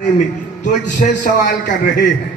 میں تجھ سے سوال کر رہے ہیں،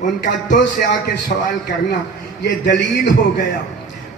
ان کا تو سے آ کے سوال کرنا یہ دلیل ہو گیا۔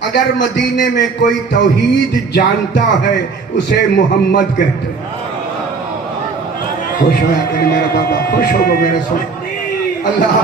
اگر مدینے میں کوئی توحید جانتا ہے اسے محمد کہتے ہیں۔ خوش ہوا کہ میرا بابا خوش ہو گا میرے سن اللہ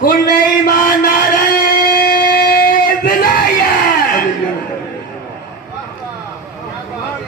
کل ایمان آرے بلائیے۔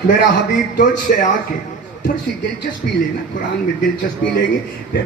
میرا حبیب تجھ سے آ کے تھوڑی سی دلچسپی لینا، قرآن میں دلچسپی لیں گے پھر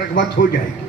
رغبت ہو جائے گی۔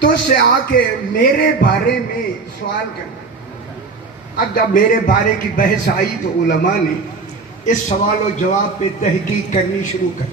تجھ سے آ کے میرے بارے میں سوال کرنا۔ اب جب میرے بارے کی بحث آئی تو علماء نے اس سوال و جواب پہ تحقیق کرنی شروع کر۔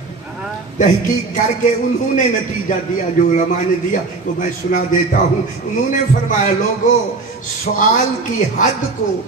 تحقیق کر کے انہوں نے نتیجہ دیا جو علماء نے دیا وہ میں سنا دیتا ہوں۔ انہوں نے فرمایا لوگوں سوال کی حد کو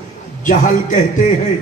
جہل کہتے ہیں۔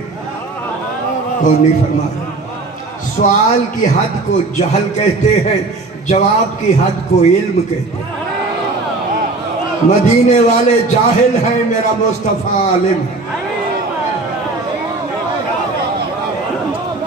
اور نہیں فرمایا سوال کی حد کو جہل کہتے ہیں، جواب کی حد کو علم کہتے ہیں۔ مدینے والے جاہل ہیں، میرا مصطفیٰ عالم ہے۔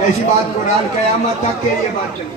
ایسی بات قرآن قیامت تک کے یہ بات چلی۔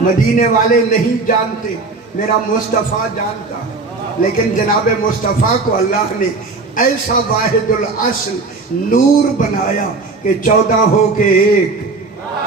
مدینے والے نہیں جانتے، میرا مصطفیٰ جانتا ہے۔ لیکن جناب مصطفیٰ کو اللہ نے ایسا واحد الاصل نور بنایا کہ 14 ہو کے ایک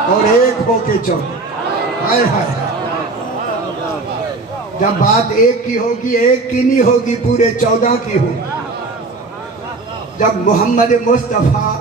اور ایک ہو کے 14۔ ہائے ہائے جب بات ایک کی ہوگی ایک کی نہیں ہوگی، پورے 14 کی ہوگی۔ جب محمد مصطفیٰ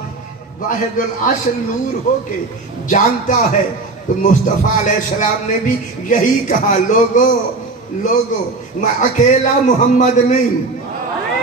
واحد الاصل نور ہو کے جانتا ہے تو مصطفیٰ علیہ السلام نے بھی یہی کہا لوگو میں اکیلا محمد نہیں،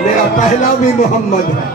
میرا پہلا بھی محمد ہے،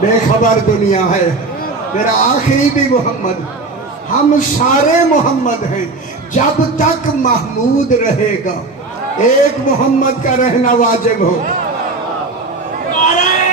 بے خبر دنیا ہے، میرا آخری بھی محمد ہے، ہم سارے محمد ہیں۔ جب تک محمود رہے گا ایک محمد کا رہنا واجب ہو۔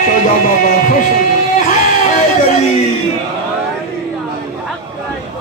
سو جاؤ بابا خوش ہو،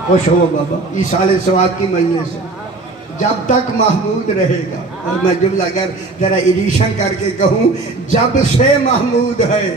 خوش ہو بابا ایصال ثواب کی مہینے سے جب تک محمود رہے گا۔ اور میں جملہ اگر ذرا ایڈیشن کر کے کہوں جب سے محمود ہے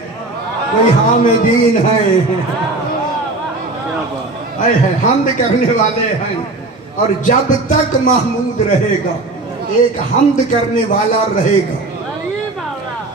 کوئی حامدین ہیں، حمد کرنے والے ہیں، اور جب تک محمود رہے گا ایک حمد کرنے والا رہے گا،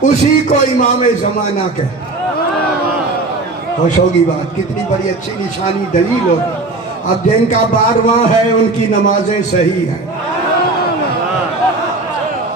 اسی کو امام زمانہ کہتے ہیں۔ خوش ہوگی بات، کتنی بڑی اچھی نشانی دلیل ہوگی۔ اب جن کا 12واں ہے ان کی نمازیں صحیح ہیں۔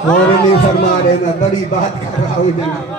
اور نہیں فرما رہے، میں بڑی بات کر رہا ہوں جناب،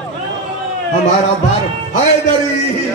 ہمارا بار حیدری۔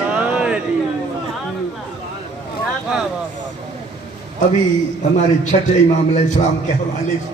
ابھی ہمارے چھٹے امام علیہ السلام کے حوالے سے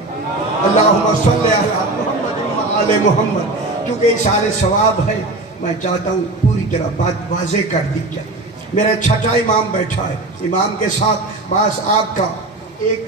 اللہم صلی علی محمد و آل محمد، کیونکہ ایصال ثواب ہے میں چاہتا ہوں پوری طرح بات واضح کر دی جائے۔ میرا چھٹا امام بیٹھا ہے، امام کے ساتھ بعض آپ کا ایک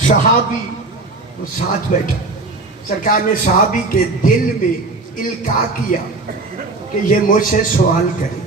صحابی وہ ساتھ بیٹھا۔ سرکار نے صحابی کے دل میں القاء کیا کہ یہ مجھ سے سوال کرے۔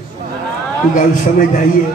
گل سمجھ آئیے،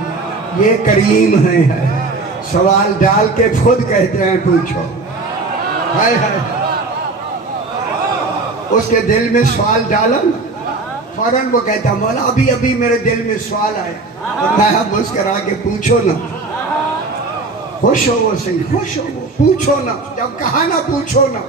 یہ کریم ہیں، سوال ڈال کے خود کہتے ہیں پوچھو۔ ہائے ہائے اس کے دل میں سوال ڈالا نا، فوراً وہ کہتا مولا ابھی میرے دل میں سوال آیا، اور میں مسکرا کے پوچھو نا۔ خوش ہو وہ سنگھ، خوش ہو وہ، پوچھو نا۔ جب کہا نا پوچھو نا،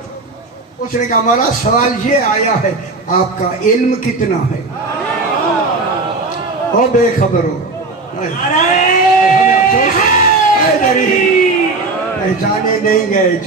اس نے کہا مولا سوال یہ آیا ہے آپ کا علم کتنا ہے؟ او بے خبر ہو، پہچانے نہیں گئے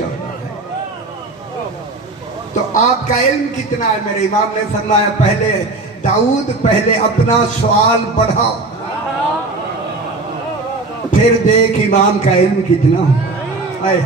تو آپ کا علم کتنا ہے؟ میرے امام نے فرمایا پہلے داؤد پہلے اپنا سوال بڑھا پھر دیکھ امام کا علم کتنا ہے۔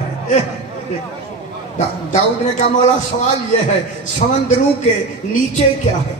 داؤد نے کہا مولا سوال یہ ہے سمندروں کے نیچے کیا ہے؟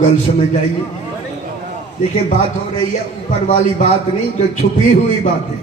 گل سمجھ آئیے، دیکھیں بات ہو رہی ہے اوپر والی بات نہیں، جو چھپی ہوئی بات ہے۔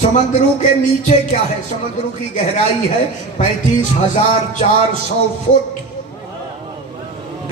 سمندروں کے نیچے کیا ہے؟ سمندروں کی گہرائی ہے 35,400 فٹ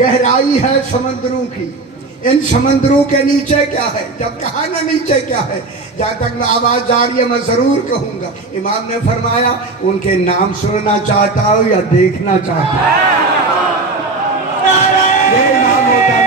گہرائی ہے سمندروں کی۔ ان سمندروں کے نیچے کیا ہے؟ جب کہا نا نیچے کیا ہے، جہاں تک میں آواز جا رہی ہے میں ضرور کہوں گا۔ امام نے فرمایا ان کے نام سننا چاہتا ہوں یا دیکھنا چاہتا ہوں؟ یہ امام ہوتا ہے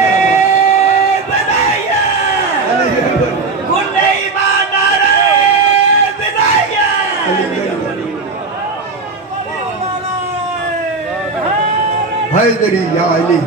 حیدری یا علی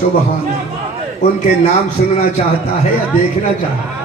سبحان اللہ. ان کے نام سننا چاہتا ہے یا دیکھنا چاہتا ہے؟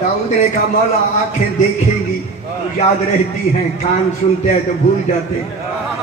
داؤد نے کہا مولا آنکھیں دیکھیں گی تو یاد رہتی ہیں، کان سنتے ہیں تو بھول جاتے ہیں.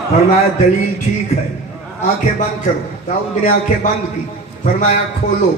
فرمایا دلیل ٹھیک ہے، آنکھیں بند کرو. داؤد نے آنکھیں بند کی. فرمایا کھولو.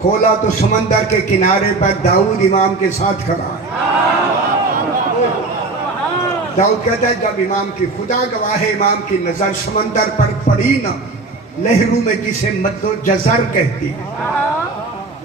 کھولا تو سمندر کے کنارے پر داؤد امام کے ساتھ کھڑا ہے. داؤد کہتا ہے جب امام کی، خدا گواہ ہے، امام کی نظر سمندر پر پڑی نا، لہروں میں جسے مد و جزر کہتی ہے.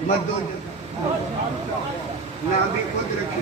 مد و نام بھی خود رکھے.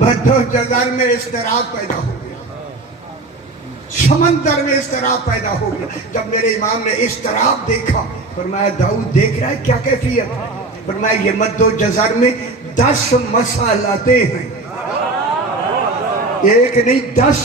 مد و جزر میں اضطراب پیدا ہو گیا، سمندر میں اضطراب پیدا ہو گیا. جب میرے امام نے اضطراب دیکھا، فرمایا داؤد دیکھ رہا ہے کیا کیفیت ہے؟ فرمایا یہ مد و جزر میں 10 مسالتیں ہیں، ایک نہیں 10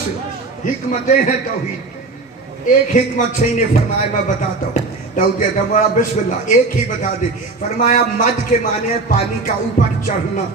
حکمتیں ہیں توحید. ایک حکمت سے انہیں فرمایا میں بتاتا ہوں. داؤد کہتا ہے بڑا بسم اللہ ایک ہی بتا دے. فرمایا مد کے معنی ہے پانی کا اوپر چڑھنا،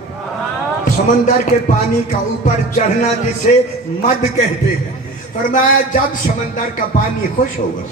سمندر کے پانی کا اوپر چڑھنا جسے مد کہتے ہیں. فرمایا جب سمندر کا پانی خوش ہوگا،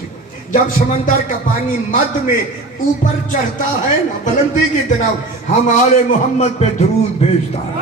جب سمندر کا پانی مد میں اوپر چڑھتا ہے نا بلندی کی طرف، ہم آل محمد پہ درود بھیجتا ہے.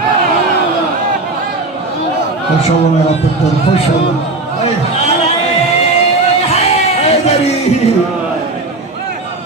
خوش ہو میرا پتر، خوش ہو.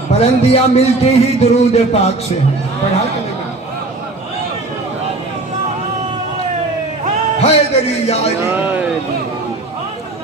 بلندیاں ملتی ہی درود پاک سے ہیں. پڑھا کے حیدری یا علی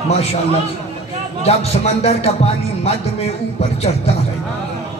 ماشاءاللہ. جب سمندر کا پانی مد میں اوپر چڑھتا ہے،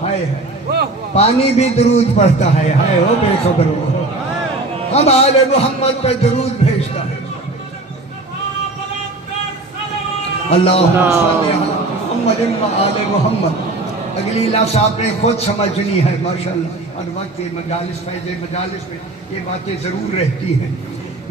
ہائے ہائے، پانی بھی درود پڑھتا ہے. ہائے ہو بے خبر ہو، ہم آل محمد پہ درود بھیجتا ہے. اللہم صلی علی محمد و آل محمد. اگلی لفظ آپ نے خود سمجھنی ہے ماشاءاللہ. ہر وقت مجالس فیض مجالس میں یہ باتیں ضرور رہتی ہیں.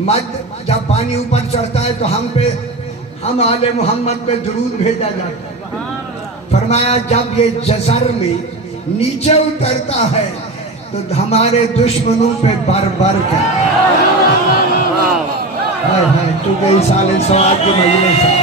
مد جب پانی اوپر چڑھتا ہے تو ہم آل محمد پہ درود بھیجا جاتا ہے. فرمایا جب یہ جزر میں نیچے اترتا ہے تو ہمارے دشمنوں پہ بر بر کر تو گئی سال سواد کی مجلس ہے.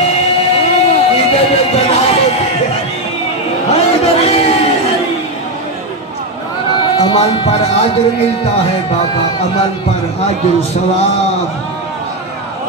عمل پر اجر ملتا ہے بابا، عمل پر اجر ثواب،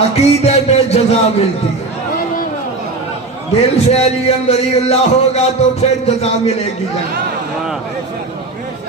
عقیدے پہ جزا ملتی. دل سے علی ولی اللہ ہوگا تو پھر جزا ملے گی.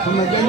سمجھ گئے؟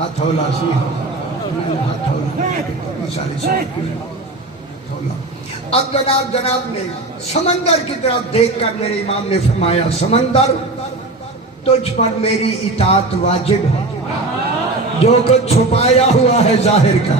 ہتھولا سی اب جناب نے سمندر کی طرف دیکھ کر میرے امام نے فرمایا سمندر تجھ پر میری اطاعت واجب ہے، جو کچھ چھپایا ہوا ہے ظاہر کا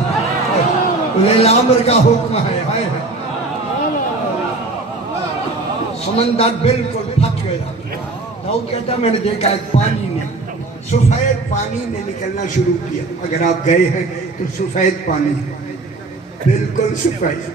الامر کا حکم ہے. سمندر بالکل پھٹ گیا. داؤد کہتا میں نے دیکھا ایک پانی نے، سفید پانی نے نکلنا شروع کیا. اگر آپ گئے ہیں تو سفید پانی ہے، بالکل سفید،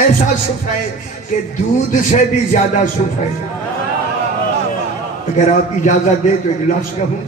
ایسا سفید کہ دودھ سے بھی زیادہ سفید. اگر آپ اجازت دیں تو اجلاس کہوں،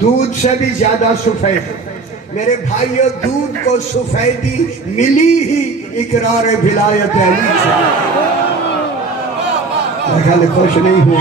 دودھ سے بھی زیادہ سفید. میرے بھائیو دودھ کو سفیدی ملی ہی اقرار ولایت علی سے. خیال خوش نہیں ہوئے،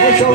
خوش ہو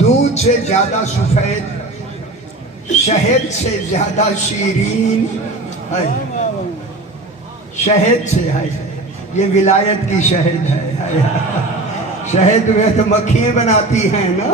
دودھ سے زیادہ سفید، شہد سے زیادہ شیرین ہے. شہد سے ہے، یہ ولایت کی شہد ہے. شہد میں تو مکھیاں بناتی ہیں نا.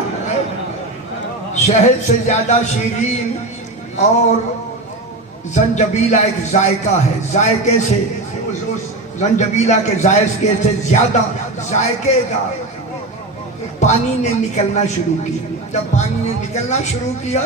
شہد سے زیادہ شیرین، اور زنجبیلہ ایک ذائقہ ہے، ذائقے سے زنجبیلہ کے ذائقے سے زیادہ ذائقے دار. پانی نے نکلنا شروع کیا. جب پانی نے نکلنا شروع کیا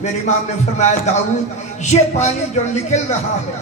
میرے امام نے فرمایا داؤد یہ پانی جو نکل رہا ہے.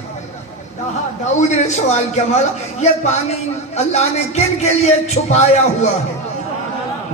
داؤد نے سوال کیا مولا یہ پانی اللہ نے کن کے لیے چھپایا ہوا ہے؟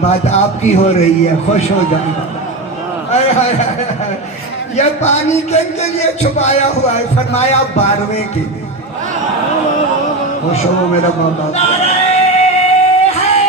بات آپ کی ہو رہی ہے، خوش ہو جائیں. یہ پانی کن کے لیے چھپایا ہوا ہے؟ فرمایا 12ویں کے لیے. خوش ہو میرا ماں باپ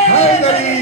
حیدری.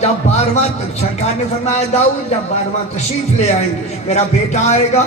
جب 12واں سرکار نے فرمایا داؤد جب 12واں تشریف لے آئیں گے میرا بیٹا آئے گا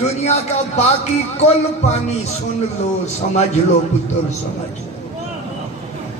دنیا کا باقی کل پانی سن لو سمجھ لو پتر سمجھ لو.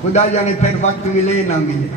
خدا جانے پھر وقت ملے نہ ملے.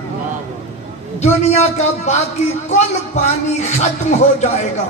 دنیا کا باقی کل پانی ختم ہو جائے گا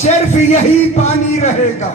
صرف یہی پانی رہے گا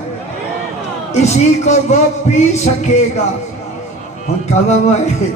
اسی کو وہ پی سکے گا. اور کلام ہے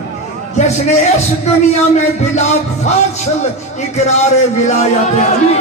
جس نے اس دنیا میں بلا فاصل اقرار ولایت علی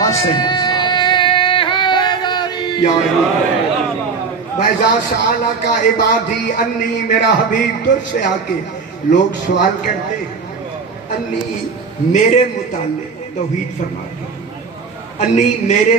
بس وَإِذَا سَأَلَكَ عِبَادِي أَنِّي میرا حبیب تجھ سے آ کے لوگ سوال کرتے ہیں انی میرے متعلق توحید فرماتے ہیں انی میرے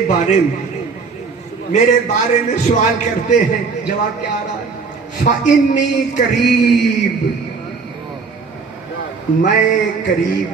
بارے میں سوال کرتے ہیں جواب کیا آ رہا ہے فَإِنِّي قریب میں قریب.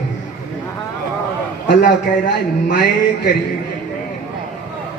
اللہ کہہ رہا ہے میں قریب.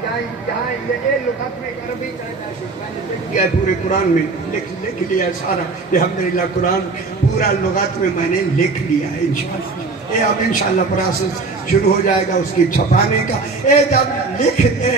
یہ لغت میں عربی میں نے لکھ دیا ہے پورے قرآن میں لکھ لیا ہے سارا. الحمدللہ قرآن پورا لغت میں میں نے لکھ لیا ہے انشاءاللہ. یہ اب انشاءاللہ پروسیس شروع ہو جائے گا اس کی چھپانے کا. یہ جب لکھ دے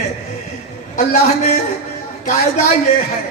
اللہ نے قاعدہ یہ ہے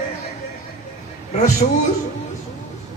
رسول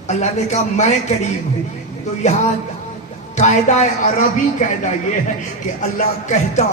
اللہ نے کہا میں قریب ہوں تو یہاں قاعدہ عربی قاعدہ یہ ہے کہ اللہ کہتا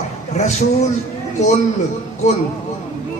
رسول کل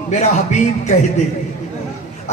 میرا حبیب کہہ دے.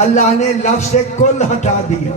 اللہ نے لفظ سے کل ہٹا دیا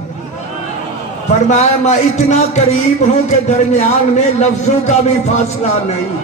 فرمایا میں اتنا قریب ہوں کہ درمیان میں لفظوں کا بھی فاصلہ نہیں.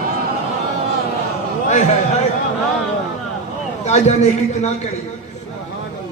کیا جانے کتنا قریب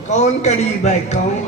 کون قریب ہے کون.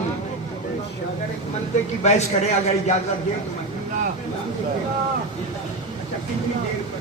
اگر ایک منطق کی بحث کرے اگر اجازت دے تو اچھا کتنی دیر پر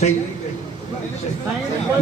صحیح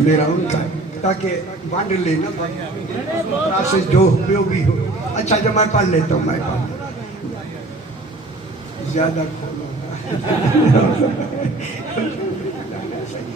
میرا ان کا تاکہ بانڈ لینا پروسیس جو بھی ہو. اچھا جو میں پڑھ لیتا ہوں میں پڑھ زیادہ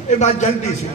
یہ بات جلدی سے.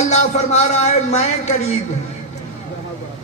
اللہ فرما رہا ہے میں قریب ہوں.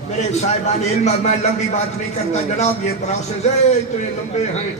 میرے صاحبان علم میں لمبی بات نہیں کرتا جناب یہ پروسیس ہے اتنے لمبے ہیں.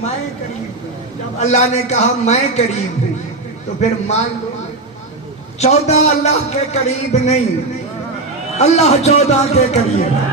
میں قریب ہوں. جب اللہ نے کہا میں قریب ہوں تو پھر مان لو 14 اللہ کے قریب نہیں اللہ 14 کے قریب ہے.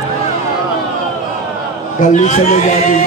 گلی سے لے جا دی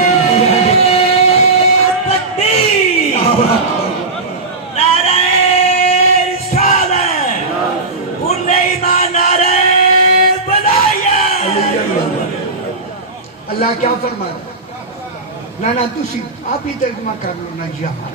اللہ کیا فرما رہا نہ تسی آپ ہی ترجمہ کر لو نہ جہاں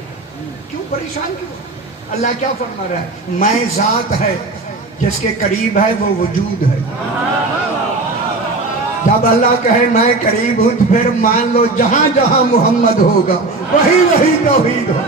کیوں پریشان کیوں. اللہ کیا فرما رہا ہے میں ذات ہے جس کے قریب ہے وہ وجود ہے. جب اللہ کہے میں قریب ہوں تو پھر مان لو جہاں جہاں محمد ہوگا وہی توحید ہو.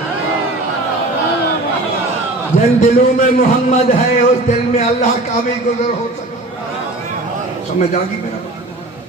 جن دلوں میں محمد ہے اس دل میں اللہ کا بھی گزر ہو سکتا. سمجھ آگی میرا.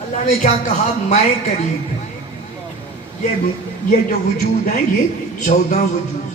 اللہ نے کیا کہا میں قریب. یہ جو وجود ہے یہ 14 وجود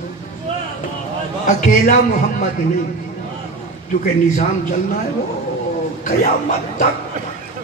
اکیلا محمد نہیں کیونکہ نظام چلنا ہے وہ قیامت تک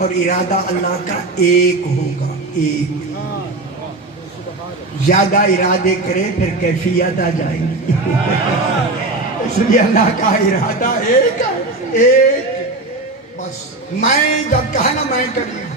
اور ارادہ اللہ کا ایک ہوگا. ایک زیادہ ارادے کرے پھر کیفیت آ جائے گی. اس لیے اللہ کا ارادہ ایک ہے ایک بس. میں جب کہا نا میں قریب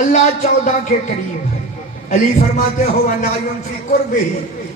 اللہ 14 کے قریب ہے. علی فرماتے ہو وَنَائِمٌ فِي قُرْبِهِ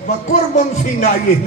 وَقُرْبٌ فِي نَائِهِ.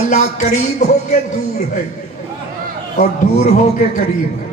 اللہ قریب ہو کے دور ہے اور دور ہو کے قریب ہے.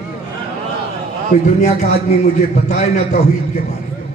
کوئی دنیا کا آدمی مجھے بتائے نہ توحید کے بارے میں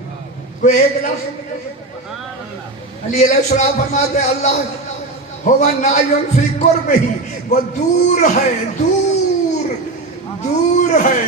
کوئی ایک لفظ. علی علیہ السلام فرماتے ہیں اللہ ہوا نائم فی قربہ وہ دور ہے دور ہے.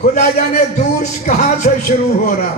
خدا جانے دور کہاں سے شروع ہو رہا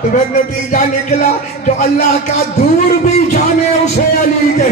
تو پھر نتیجہ نکلا جو اللہ کا دور بھی جانے اسے علی کے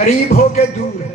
قریب ہو کے دور ہے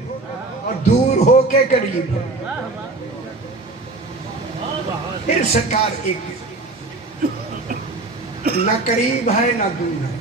اور دور ہو کے قریب ہے. پھر سرکار ایک نہ قریب ہے نہ دور ہے،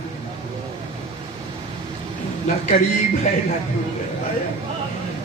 نہ قریب ہے نہ دور ہے،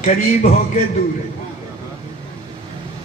قریب ہو کے دور ہے.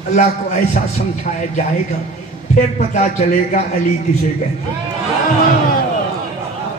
اللہ کو ایسا سمجھایا جائے گا پھر پتا چلے گا علی کسے کہتے ہیں.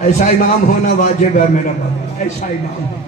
ایسا امام ہونا واجب ہے میرا بابا، ایسا امام ہونا.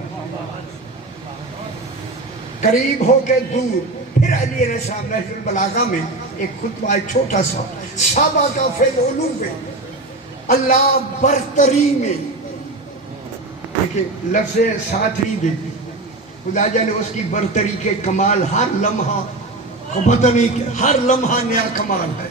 قریب ہو کے دور. پھر علی علیہ السلام نہج البلاغہ میں ایک خطبہ ہے چھوٹا سا، سابا کا فیل علو میں اللہ برتری میں. دیکھیں لفظ ساتھ ہی دیکھیں، خدا جانے اس کی برتری کے کمال ہر لمحہ کو پتہ نہیں کہ ہر لمحہ نیا کمال ہے.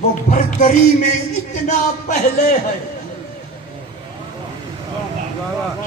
وہ برتری میں اتنا پہلے ہے.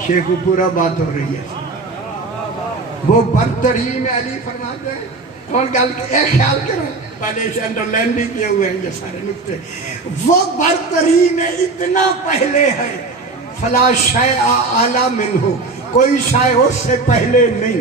شیخ پورا بات ہو رہی ہے. وہ برتری میں علی فرماتے ہیں کون گل کے ایک خیال کرو پہلے سے انڈر لائن بھی کیے ہوئے ہیں یہ سارے نکتے. وہ برتری میں اتنا پہلے ہے فلا شیء اعلی منہ، کوئی شے اس سے پہلے نہیں.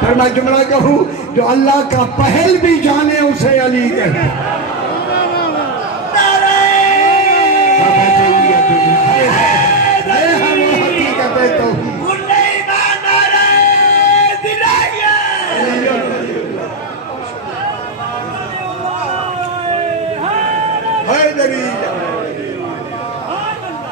پھر میں جملہ کہوں جو اللہ کا پہل بھی جانے اسے علی کہتے ہیں.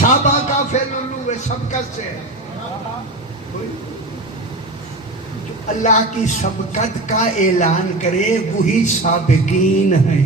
صحابہ کا فعل علو سبقت سے ہے. جو اللہ کی سبقت کا اعلان کرے وہی سابقین ہیں.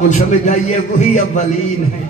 ان سمجھ آئیے وہی اولین ہیں.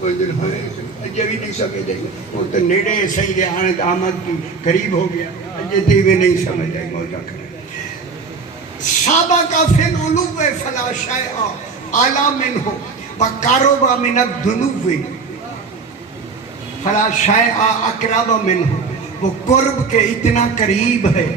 کوئی دن ہوئے اجے بھی نہیں سمجھ دیں گے وہ تو نیڑے سید آنت آمد کی قریب ہو گیا اجے تے بھی نہیں سمجھ دیں گے. موجہ کریں صحابہ کا فعل علو فلا شیء اعلی منہ وقرب من الذنوب فلا شیء اقرب منہ. وہ قرب کے اتنا قریب ہے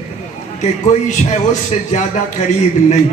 کہ کوئی شے اس سے زیادہ قریب نہیں.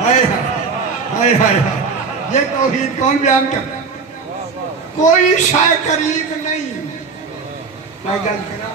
ہائے ہائے ہائے ہائے. یہ توحید کون بیان کرتا؟ کوئی شے قریب نہیں. میں گل کرا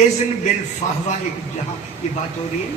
اذن بالفہوہ ایک جہاں یہ بات ہو رہی ہے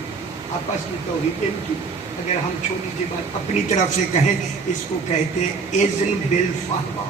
آپس میں توحید ان کی. اگر ہم چھوٹی سی بات اپنی طرف سے کہیں اس کو کہتے ہیں اذن بالفہوہ.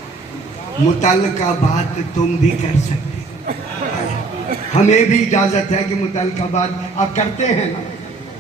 متعلقہ بات تم بھی کر سکتے، ہمیں بھی اجازت ہے کہ متعلقہ بات آپ کرتے ہیں نا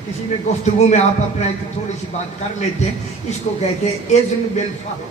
کسی میں گفتگو میں آپ اپنا ایک تھوڑی سی بات کر لیتے ہیں. اس کو کہتے ہیں اذن بالفہوہ.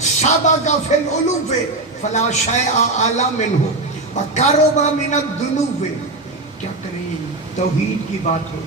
صحابہ کا فعل علو فلا شیء اعلی منہ وقرب من الذنوب. کیا کریں توحید کی بات ہو.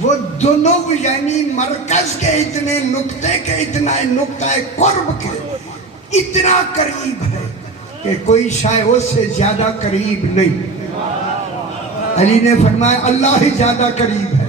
وہ ذنوب یعنی مرکز کے اتنے نقطے کے اتنا نقطہ قرب کے اتنا قریب ہے کہ کوئی شے اس سے زیادہ قریب نہیں. علی نے فرمایا اللہ ہی زیادہ قریب ہے.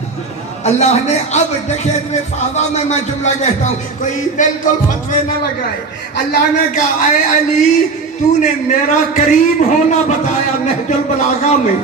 اللہ نے اب دیکھیں فہوا میں جملہ کہتا ہوں کوئی بالکل فتوے نہ لگائے. اللہ نے کہا اے علی تو نے میرا قریب ہونا بتایا نہج البلاغہ میں،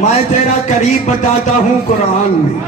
میں تیرا قریب بتاتا ہوں قرآن میں.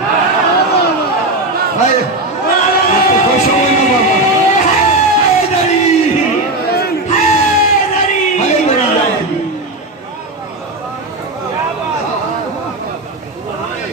خوش ہو نا بابا.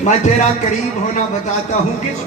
میں تیرا قریب ہونا بتاتا ہوں کس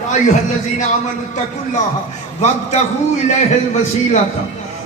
یا ایھا الذین آمنوا اتقوا اللہ وابتغوا الیہ الوسیلہ.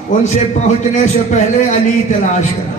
ان سے پہنچنے سے پہلے علی تلاش کرو.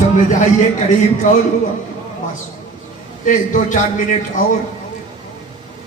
سمجھ آئیے قریب کون ہوا. بس ایک دو چار منٹ اور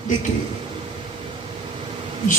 دیکھیں.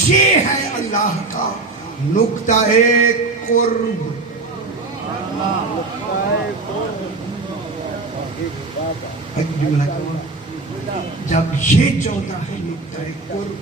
یہ ہے اللہ کا نقطہ قرب. جب یہ چاہتا ہے نقطہ قرب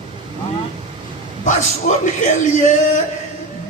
بس ان کے لیے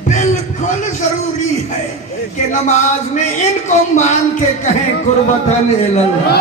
بالکل ضروری ہے کہ نماز میں ان کو مان کے کہیں قربتاً الاللہ.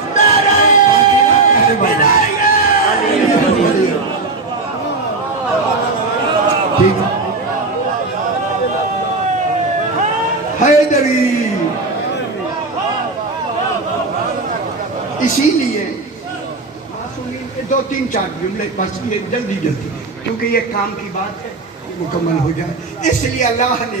معصومین کے 2-3-4 جملے بس یہ جلدی جلدی، کیونکہ یہ کام کی بات ہے مکمل ہو جائے. اس لیے اللہ نے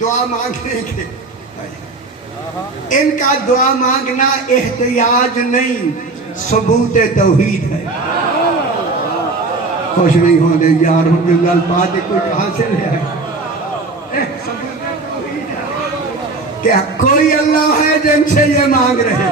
دعا مانگنے کے، ان کا دعا مانگنا احتیاج نہیں، ثبوت توحید ہے. خوش نہیں ہونے یار ہم گل بات کچھ حاصل ہے کہ کوئی اللہ ہے جن سے یہ مانگ رہے،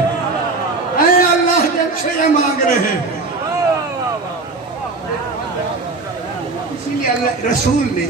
اے اللہ جن سے یہ مانگ رہے. اسی لیے اللہ رسول نے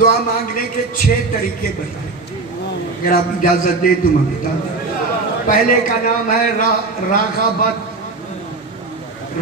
دعا مانگنے کے 6 طریقے بتائے. اگر آپ اجازت دے تو میں بتا دوں. پہلے کا نام ہے راغبت.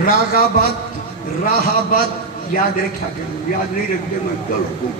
راغبت یاد رکھا کرو، یاد نہیں رکھتے میں تو رکھوں.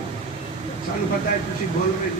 سانو پتا ہے تسی بول رہے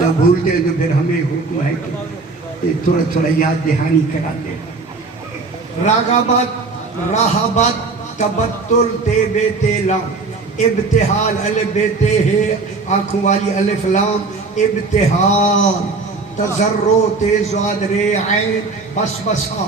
جب بھولتے ہیں تو پھر ہمیں حکم ہے کہ تھوڑا تھوڑا یاد دہانی کراتے. راغبت تبتل تے بے تے لام، ابتحال الف بے تے ہے آنکھوں والی الف لام، ابتحال تضرع تے زاد رے عین بس بسا.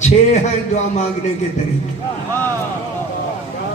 6 ہیں دعا مانگنے کے طریقے.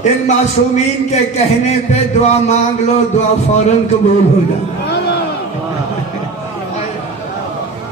ان معصومین کے کہنے پہ دعا مانگ لو، دعا فوراً قبول ہو جائے.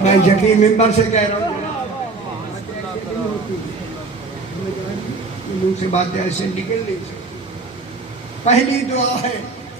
میں یقین ممبر سے کہہ رہا ہوں، منہ سے باتیں ایسے نکل نہیں سکتی. پہلی دعا ہے،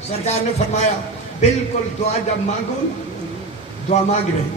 سرکار نے فرمایا بالکل دعا جب مانگو، دعا مانگ رہے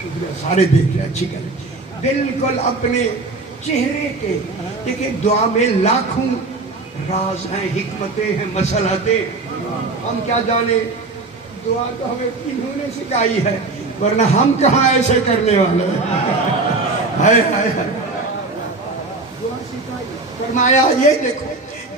شکریہ سارے دیکھ رہے اچھی گل، بالکل اپنے چہرے کے، دیکھیں دعا میں لاکھوں راز ہیں، حکمتیں ہیں، مصلحتیں. ہم کیا جانے، دعا تو ہمیں انہوں نے سکھائی ہے، ورنہ ہم کہاں ایسے کرنے والے ہیں. دعا سکھائی، فرمایا یہ دیکھو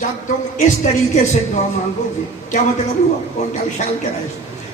جب تم اس طریقے سے دعا مانگو گے، کیا مطلب ہوا؟ کون کا خیال کرا ہے؟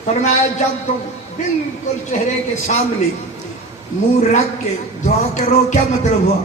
فرمایا جب تم بالکل چہرے کے سامنے منہ رکھ کے دعا کرو، کیا مطلب ہوا؟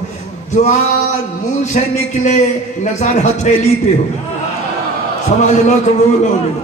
دعا منہ سے نکلے نظر ہتھیلی پہ ہو، سمجھ لو قبول ہو گئی.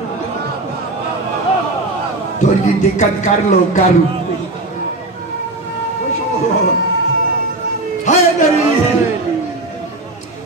تھوڑی دقت کر لو کر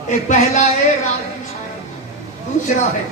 ایک پہلا ہے راضی صاحب، دوسرا ہے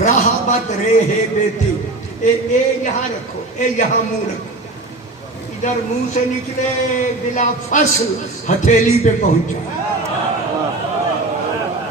راہبت رے ہے بیٹی. اے یہاں رکھو، اے یہاں منہ رکھو، ادھر منہ سے نکلے بلا فصل ہتھیلی پہ پہنچا.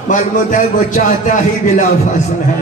معلوم ہوتا ہے وہ چاہتا ہی بلا فصل ہے.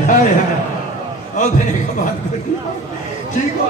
ٹھیک ہو،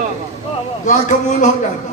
دعا قبول ہو جاتا.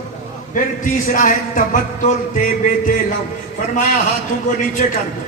پھر تیسرا ہے تبتل تے بے تے لم. فرمایا ہاتھوں کو نیچے کر دو.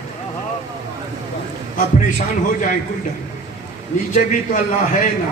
آپ پریشان ہو جائیں کوئی ڈر، نیچے بھی تو اللہ ہے نا،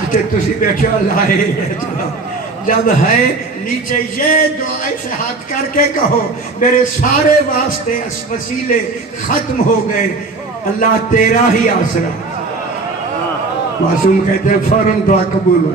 جتے تسی بیٹھے اللہ ہے. جب ہے نیچے یہ دعا ایسے ہاتھ کر کے کہو میرے سارے واسطے وسیلے ختم ہو گئے، اللہ تیرا ہی آسرا. معصوم کہتے ہیں فوراً دعا قبول ہو.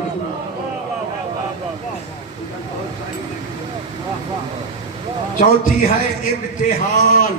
چوتھی ہے ابتحال.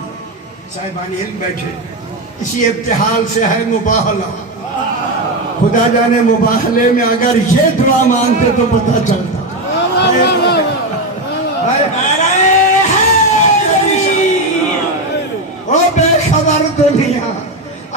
صاحبان علم بیٹھے، اسی ابتحال سے ہے مباہلہ. خدا جانے مباہلے میں اگر یہ دعا مانتے تو پتہ چلتا. او بے خبر دنیا،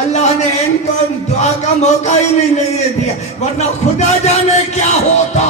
اللہ نے ان کو دعا کا موقع ہی نہیں دیا، ورنہ خدا جانے کیا ہوتا.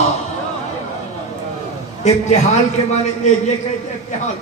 ابتحال کے معنی یہ کہتے ہیں ابتحال.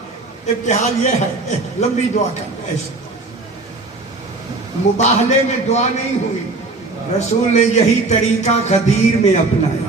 ابتحال یہ ہے لمبی دعا کرنا. ایسے مباہلے میں دعا نہیں ہوئی، رسول نے یہی طریقہ غدیر میں اپنایا.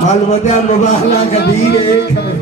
معلومات مباہلہ غدیر ایک ہے.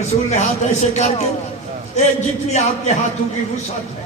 رسول نے ہاتھ ایسے کر کے، ایک جتنی آپ کے ہاتھوں کی وسعت ہے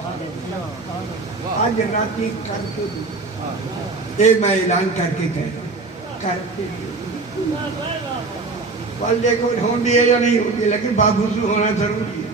آج راتی کر کے دو. میں اعلان کر کے کہہ رہا کر کے پل دیکھو ہوندی ہے یا نہیں ہوندی، لیکن باوضو ہونا ضروری ہے،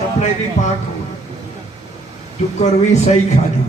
کپڑے بھی پاک ہو، ٹکر بھی صحیح کھانا.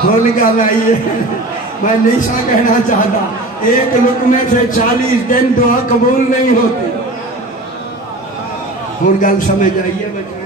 کھول گا لائیے، میں نہیں سا کہنا چاہتا، ایک لقمے سے 40 دن دعا قبول نہیں ہوتی. اور گل سمجھ آئیے بچے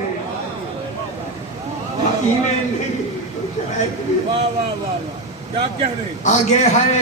آگے ہے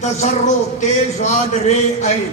تسرو تیز واد رے عین.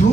2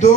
2